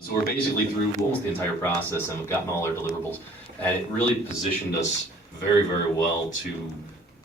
So we're basically through almost the entire process, and we've gotten all our deliverables, and it really positioned us very, very well to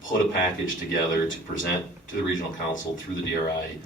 put a package together to present to the regional council through the DRI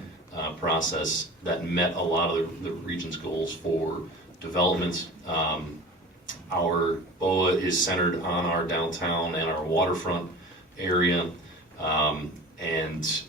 process that met a lot of the region's goals for development. Our BOA is centered on our downtown and our waterfront area, and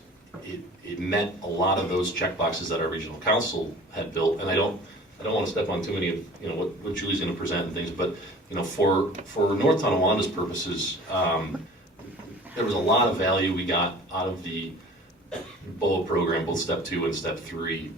it met a lot of those checkboxes that our regional council had built. And I don't want to step on too many of what Julie's going to present and things, but for North Tonawanda's purposes, there was a lot of value we got out of the BOA program, both step 2 and step 3.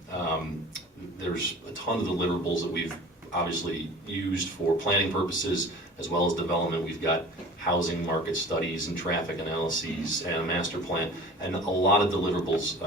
There's a ton of deliverables that we've obviously used for planning purposes as well as development. We've got housing market studies and traffic analyses and a master plan, and a lot of deliverables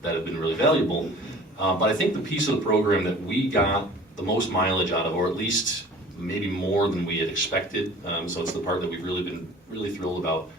that have been really valuable. But I think the piece of the program that we got the most mileage out of, or at least maybe more than we had expected, so it's the part that we've really been really thrilled about,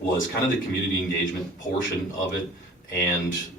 was kind of the community engagement portion of it, and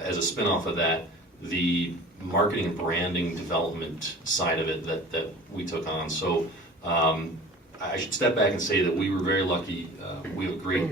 as a spin-off of that, the marketing and branding development side of it that we took on. So I should step back and say that we were very lucky. We have a great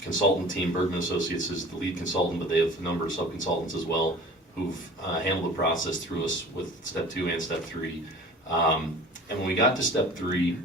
consultant team. Bergman Associates is the lead consultant, but they have a number of sub-consultants as well who've handled the process through us with step 2 and step 3. And when we got to step 3,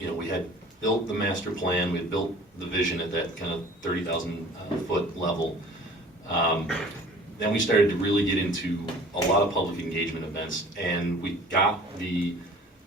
we had built the master plan, we had built the vision at that kind of 30,000 foot level. Then we started to really get into a lot of public engagement events, and we got the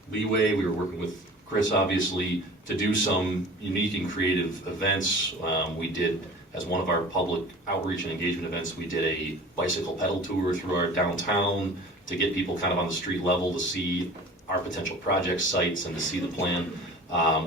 leeway. We were working with Chris, obviously, to do some unique and creative events. We did, as one of our public outreach and engagement events, we did a bicycle pedal tour through our downtown to get people kind of on the street level to see our potential project sites and to see the plan.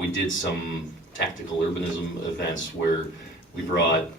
We did some tactical urbanism events where we brought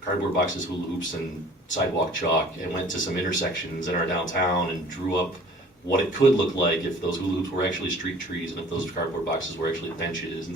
cardboard boxes, hula hoops, and sidewalk chalk, and went to some intersections in our downtown and drew up what it could look like if those hula hoops were actually street trees and if those cardboard boxes were actually benches,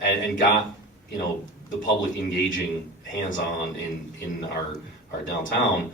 and got the public engaging hands-on in our downtown.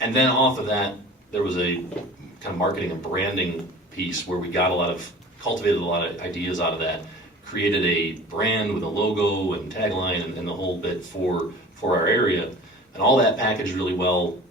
And then off of that, there was a kind of marketing and branding piece where we cultivated a lot of ideas out of that, created a brand with a logo and tagline and the whole bit for our area. And all that packaged really well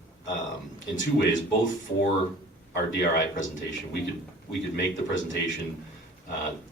in 2 ways, both for our DRI presentation. We could make the presentation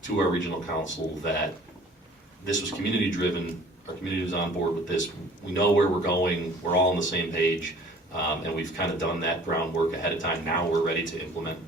to our regional council that this was community driven, our community was on board with this, we know where we're going, we're all on the same page, and we've kind of done that groundwork ahead of time. Now we're ready to implement.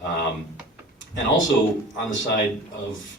And also on the side of,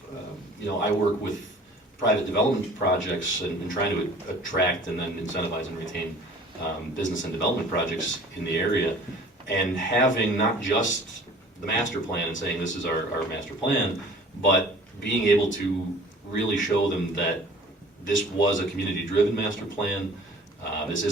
I work with private development projects and trying to attract and then incentivize and retain business and development projects in the area, and having not just the master plan and saying this is our master plan, but being able to really show them that this was a community-driven master plan. This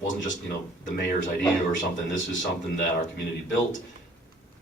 wasn't just the mayor's idea or something. This is something that our community built.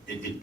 It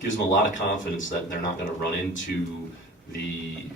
gives them a lot of confidence that they're not going to run into the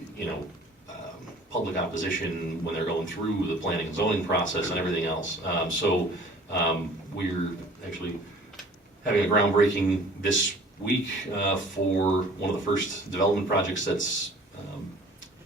public opposition when they're going through the planning and zoning process and everything else. So we're actually having a groundbreaking this week for one of the first development projects that's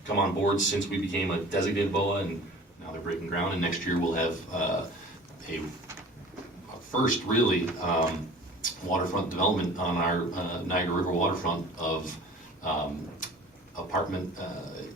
come on board since we became a designated BOA, and now they're breaking ground, and next year we'll have a first really waterfront development on our Niagara River waterfront of apartment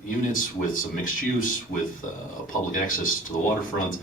units with some mixed use, with public access to the waterfront.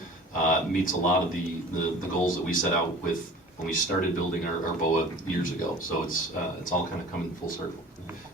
Meets a lot of the goals that we set out with when we started building our BOA years ago. So it's all kind of coming full circle.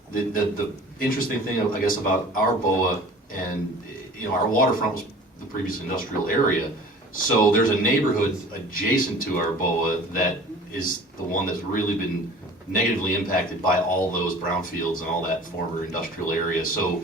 The interesting thing, I guess, about our BOA, and our waterfront was the previous industrial area, so there's a neighborhood adjacent to our BOA that is the one that's really been negatively impacted by all those brownfields and all that former industrial area. So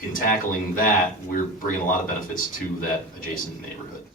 in tackling that, we're bringing a lot of benefits to that adjacent neighborhood.